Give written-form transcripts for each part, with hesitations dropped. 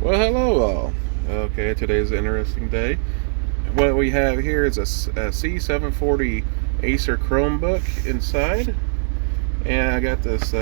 Well, hello all. Okay, today's an interesting day. What we have here is a C740 Acer Chromebook inside, and I got this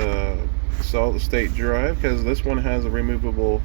solid state drive because this one has a removable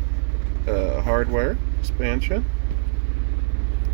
hardware expansion.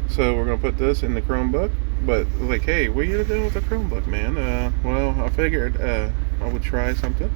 So we're gonna put this in the Chromebook. But like, hey, what are you doing with the Chromebook, man? Well, I figured I would try something.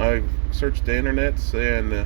I searched the internet and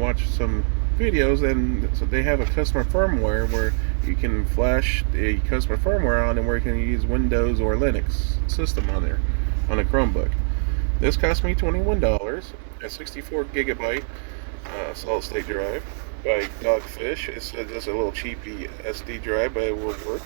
watched some videos, and so they have a customer firmware where you can flash the customer firmware on, and where you can use Windows or Linux system on there on a Chromebook. This cost me $21. A 64 gigabyte solid state drive by Dogfish. It's just a little cheapy SD drive, but it will work.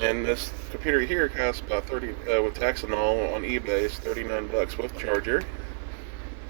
And this computer here costs about 30 with tax and all on eBay. It's 39 bucks with charger.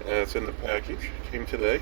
It's in the package. Came today.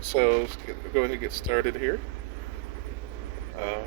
So go ahead and get started here. Uh,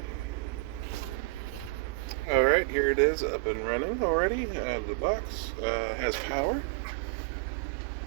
all right, here it is, up and running already. The box has power.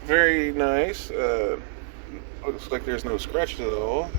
Very nice. Looks like there's no scratches at all.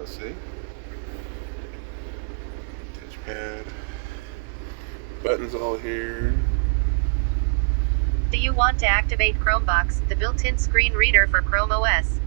Let's see. Touchpad. Buttons all here. Do you want to activate Chromebox, the built-in screen reader for ChromeOS?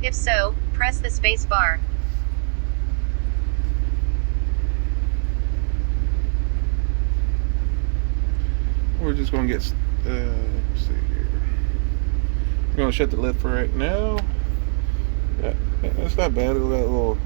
If so, press the space bar. We're just gonna get. Let's see here. We're gonna shut the lid for right now. Yeah, it's not bad. We got little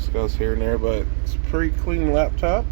scuffs here and there, but it's a pretty clean laptop.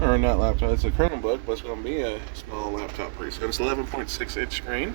Or not laptop. It's a Chromebook, but it's gonna be a small laptop pretty soon. It's 11.6-inch screen.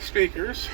Speakers.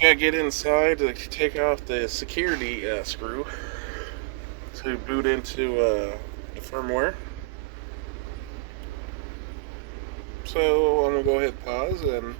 Gotta get inside to take off the security screw to boot into the firmware. So I'm gonna go ahead and pause and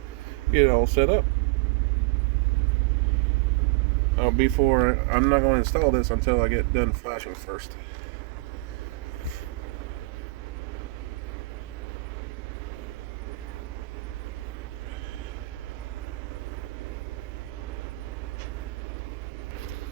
get it all set up. Before I'm not gonna install this until I get done flashing first.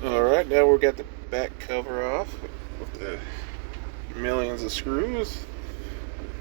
Alright, now we've got the back cover off with the millions of screws.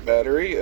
Battery.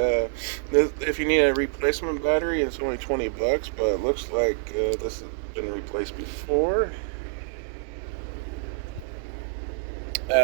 If you need a replacement battery, it's only 20 bucks, but it looks like this has been replaced before.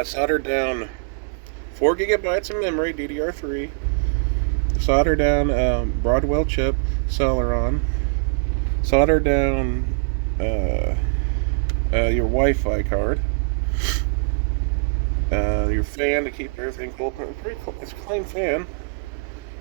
Soldered down 4 gigabytes of memory, DDR3. Solder down Broadwell chip, Celeron. Solder down your Wi-Fi card. Your fan to keep everything cool. Pretty cool. It's a clean fan.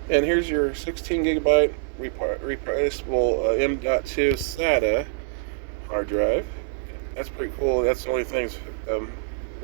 And here's your 16 gigabyte replaceable M.2 SATA hard drive. That's pretty cool. That's the only thing's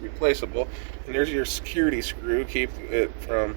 replaceable. And there's your security screw. Keep it from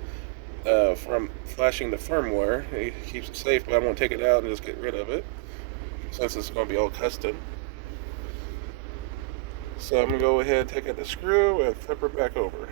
flashing the firmware. It keeps it safe, but I'm going to take it out and just get rid of it since it's going to be all custom. So I'm going to go ahead and take out the screw and flip her back over.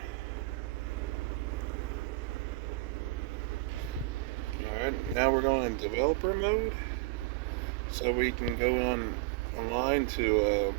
Alright, now we're going in developer mode. So we can go online to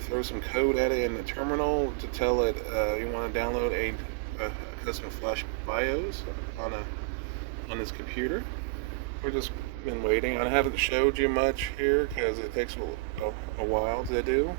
throw some code at it in the terminal to tell it you want to download a custom flash BIOS on this computer. We've just been waiting. I haven't showed you much here because it takes a while to do.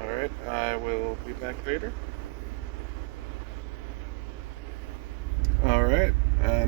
Alright, I will be back later. Alright,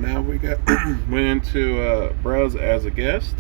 now we got went into browse as a guest.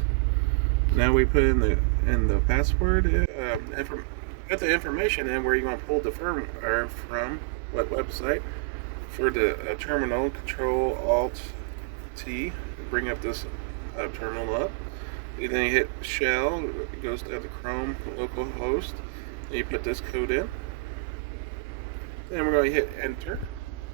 Now we put in the password, put the information in where you want to pull the firmware from, what website. For the terminal, Control Alt T, bring up this terminal up. Then you hit shell, it goes down to Chrome localhost. And you put this code in. Then we're going to hit enter.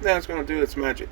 Now it's going to do its magic.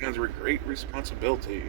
comes with great responsibility.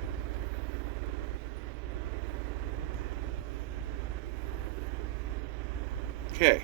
Okay,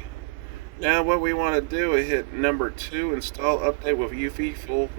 now what we want to do is hit number 2, install update with UFI full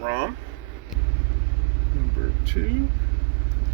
ROM. Number 2,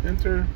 enter.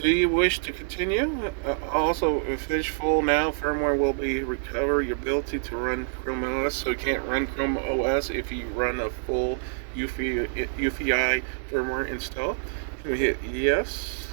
Do you wish to continue? Also, if finish full now, firmware will be recover your ability to run ChromeOS. So you can't run ChromeOS if you run a full UFI firmware install. We hit yes.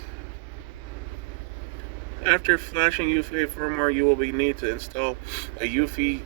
After flashing UFI firmware, you will need to install a UFI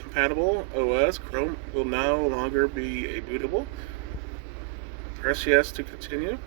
compatible OS. Chrome will no longer be a bootable. Press yes to continue.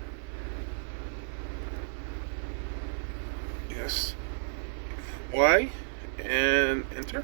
Yes. Y and enter.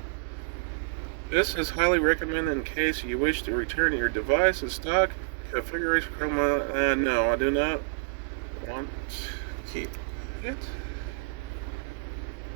This is highly recommended in case you wish to return your device in stock. Configuration Chrome. No, I do not want to keep it.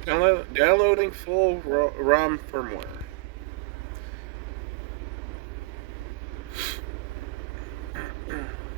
Downloading full ROM firmware.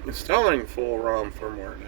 Installing full ROM firmware now.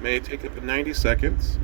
May take up to 90 seconds.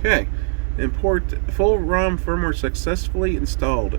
Okay, import full ROM firmware successfully installed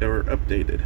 or updated.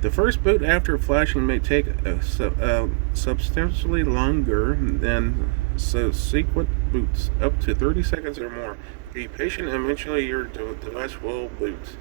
The first boot after flashing may take substantially longer than subsequent boots, up to 30 seconds or more. Be patient and eventually your device will boot.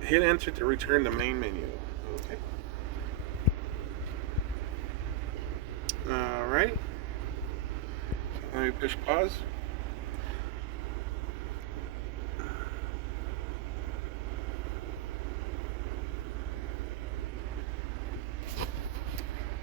Hit enter to return the main menu. Okay. Alright. Let me push pause.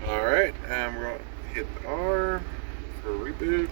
Alright, and we're going to hit R for reboot.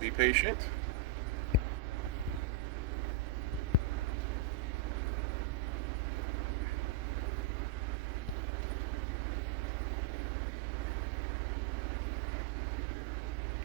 Be patient.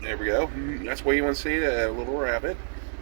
There we go. That's what you want to see, a little rabbit.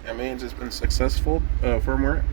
That means it's been successful firmware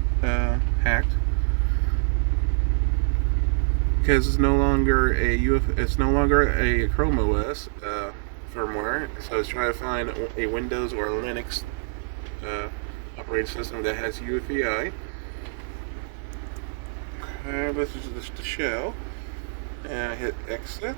hacked, because it's no longer a ChromeOS firmware. So it's trying to find a Windows or Linux operating system that has UEFI. This is just the shell, and hit exit.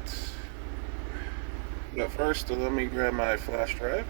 But first, let me grab my flash drive.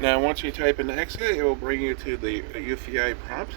Now, once you type in exit, it will bring you to the UFI prompt.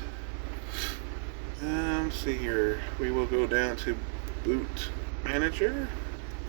Let's see here. We will go down to boot manager.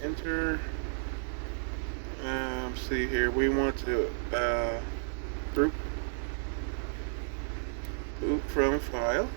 Enter. See here. We want to group boot from file.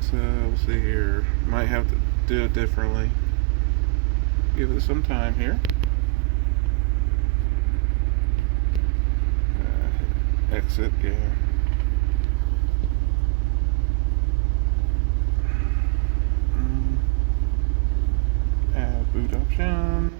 So let's see here. Might have to do it differently. Give it some time here. Exit, yeah. Add boot option.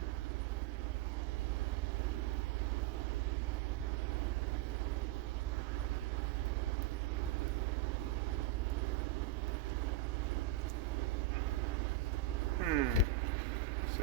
Let's see.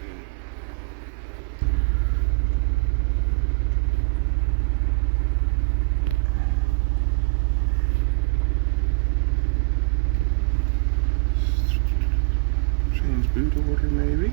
Change boot order maybe.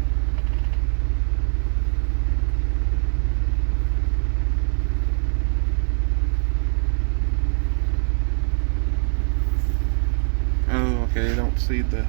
Oh, okay, I don't see the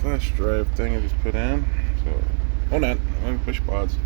flash drive thing I just put in. So, hold on, let me push pause.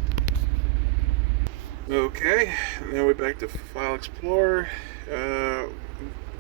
Okay, now we're back to File Explorer. I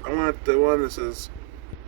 want the one that says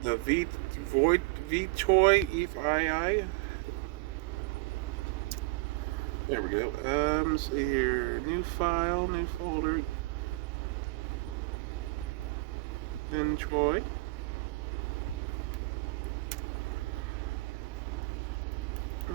the VToy EFI. There we go. Let's see here. New file, new folder. Then Troy.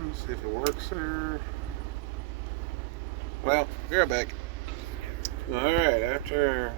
Let's see if it works there. Well, be right back. Alright, after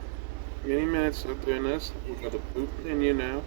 many minutes of doing this, we got the boot menu now.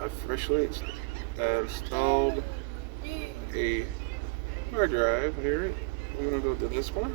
I freshly installed a hard drive here. I'm going to go to this one.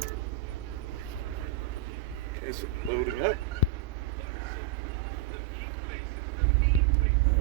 It's loading up.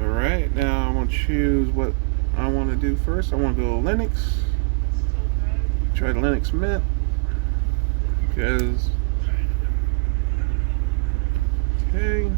Alright, now I'm going to choose what I want to do first. I want to go Linux. Try the Linux Mint. Because okay,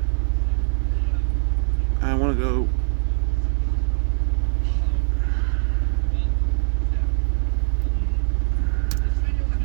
I want to go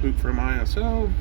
boot from ISO.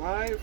Live.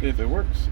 See if it works.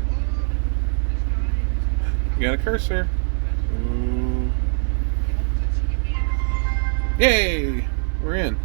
You got a cursor. Ooh. Yay! We're in.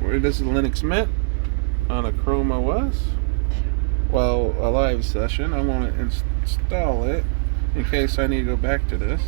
This is Linux Mint on a ChromeOS. Well, a live session. I want to install it in case I need to go back to this.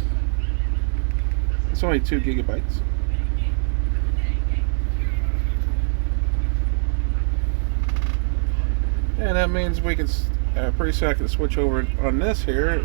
It's only 2 gigabytes. And that means we can, pretty soon I can switch over on this here,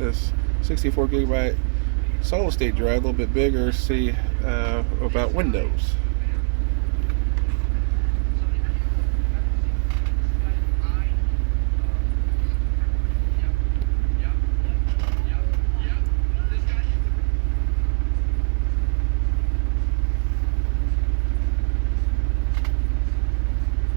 this 64 gigabyte solid state drive, a little bit bigger, see about Windows.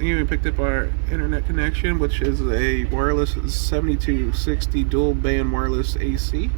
We picked up our internet connection, which is a wireless 7260 dual band wireless AC.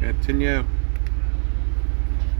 Continue.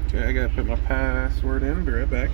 Okay, I gotta put my password in. Be right back.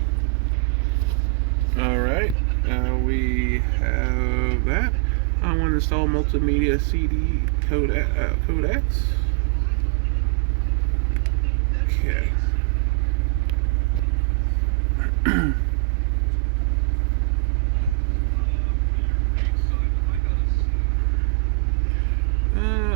Alright, we have that. I want to install multimedia CD codecs. Okay.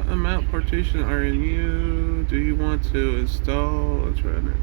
Amount partition RNU. Do you want to install? Let's run it.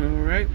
Alright,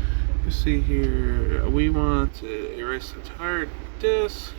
let's see here. We want to erase the entire disk.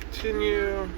Continue.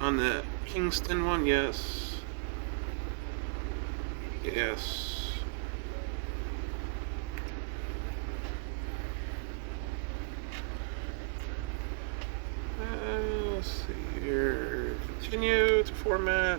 On the Kingston one, yes. Yes. Let's see here. Continue to format.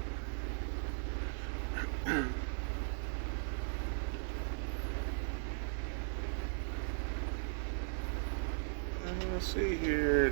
Let's see here.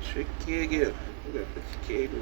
Chicago. We got Chicago.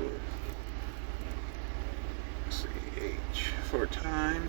Let's see, H for time.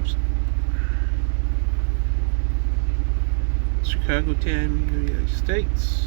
Oops. Chicago time, United States.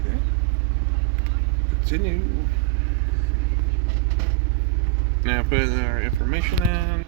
Okay. Continue. Now put our information in.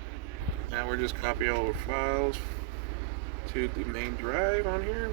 Now we're just copy all our files to the main drive on here.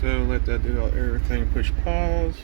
So let that do everything, push pause.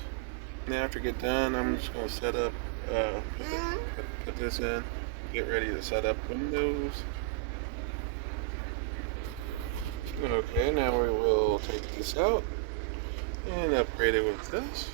Now after I get done, I'm just going to set up, put this in, get ready to set up Windows. Okay, now we will take this out and upgrade it with this.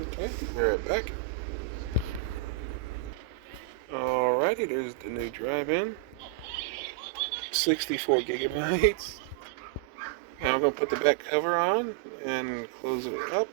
Okay, be right back. Alrighty, there's the new drive-in. 64 gigabytes. Now I'm going to put the back cover on and close it up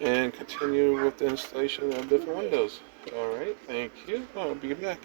and continue with the installation of different windows. Alright, thank you. I'll be back.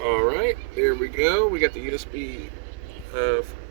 Alright, there we go. We got the USB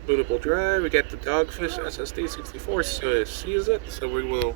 bootable drive. We got the Dogfish SSD 64, so it sees it. So we will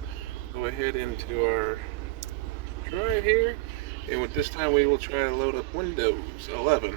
go ahead into our drive here. And with this time we will try to load up Windows 11.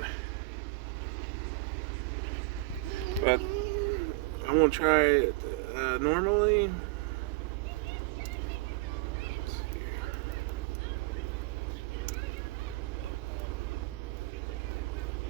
But I'm going to try it normally.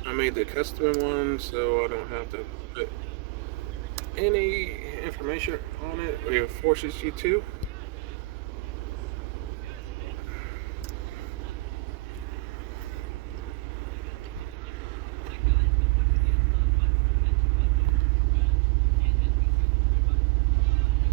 I made the custom one so I don't have to put any information on it, or it forces you to.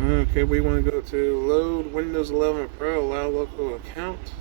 Okay, we want to go to load Windows 11 Pro, allow local account,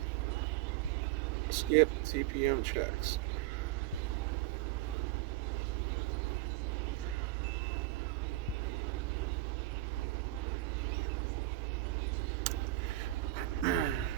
skip TPM checks.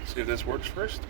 See if this works first.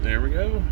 There we go.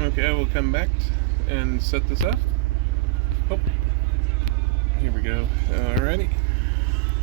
Okay, we'll come back and set this up. Oh, here we go. Alrighty.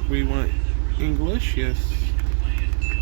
We want English, yes.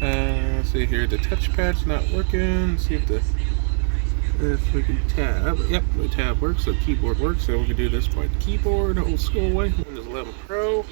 Let's see here, the touchpad's not working. See if we can tab. Yep, the tab works, the keyboard works, so we can do this by the keyboard, old school way. Windows 11 Pro.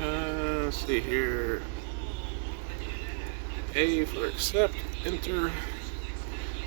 Let's see here. A for accept, enter.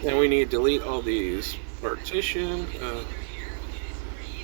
Then we need to delete all these partition.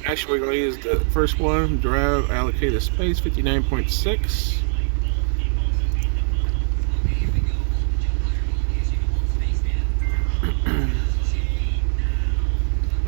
Actually, we're going to use the first one, drive allocated space 59.6.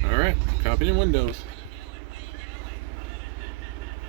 Alright, copy in Windows.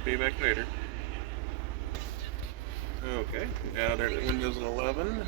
Be back later. Okay, now there's Windows 11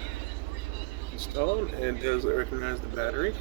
installed, and does recognize the battery,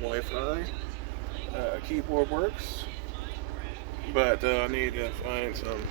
Wi-Fi, keyboard works, but I need to find some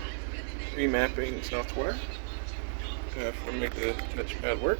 remapping software to make the touchpad work.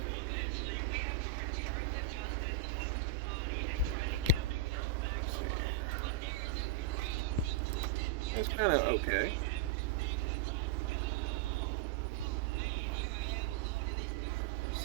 It's kind of okay.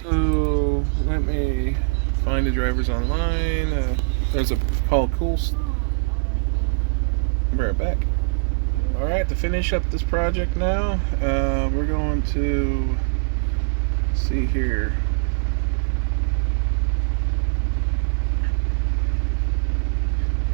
So let me find the drivers online. There's a Paul Cool. I'll be right back. All right, to finish up this project now, we're going to see here.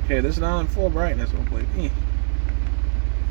Okay, this is not on full brightness, don't believe me.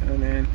And then,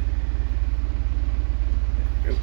go.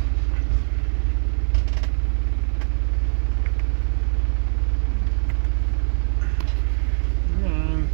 Come on.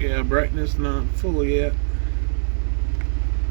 Yeah, brightness not full yet.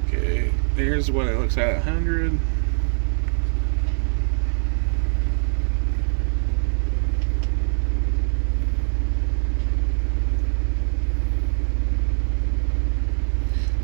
Okay, here's what it looks at 100.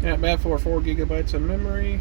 Not bad for 4 gigabytes of memory.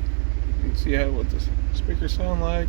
You can see what the speakers sound like.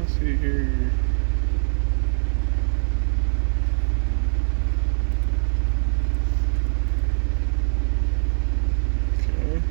Let's see here. Okay.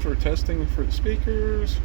For testing for the speakers.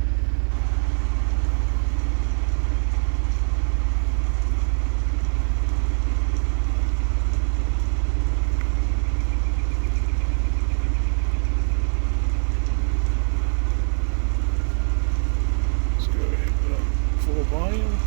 Full volume.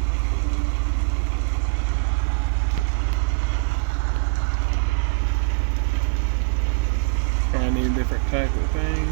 Probably need a different type of thing.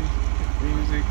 Music.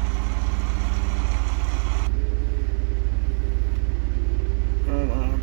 Hold on.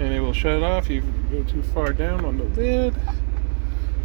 And it will shut off if you go too far down on the lid.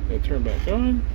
It'll turn back on.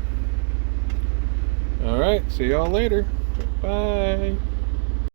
Alright, see y'all later. Bye.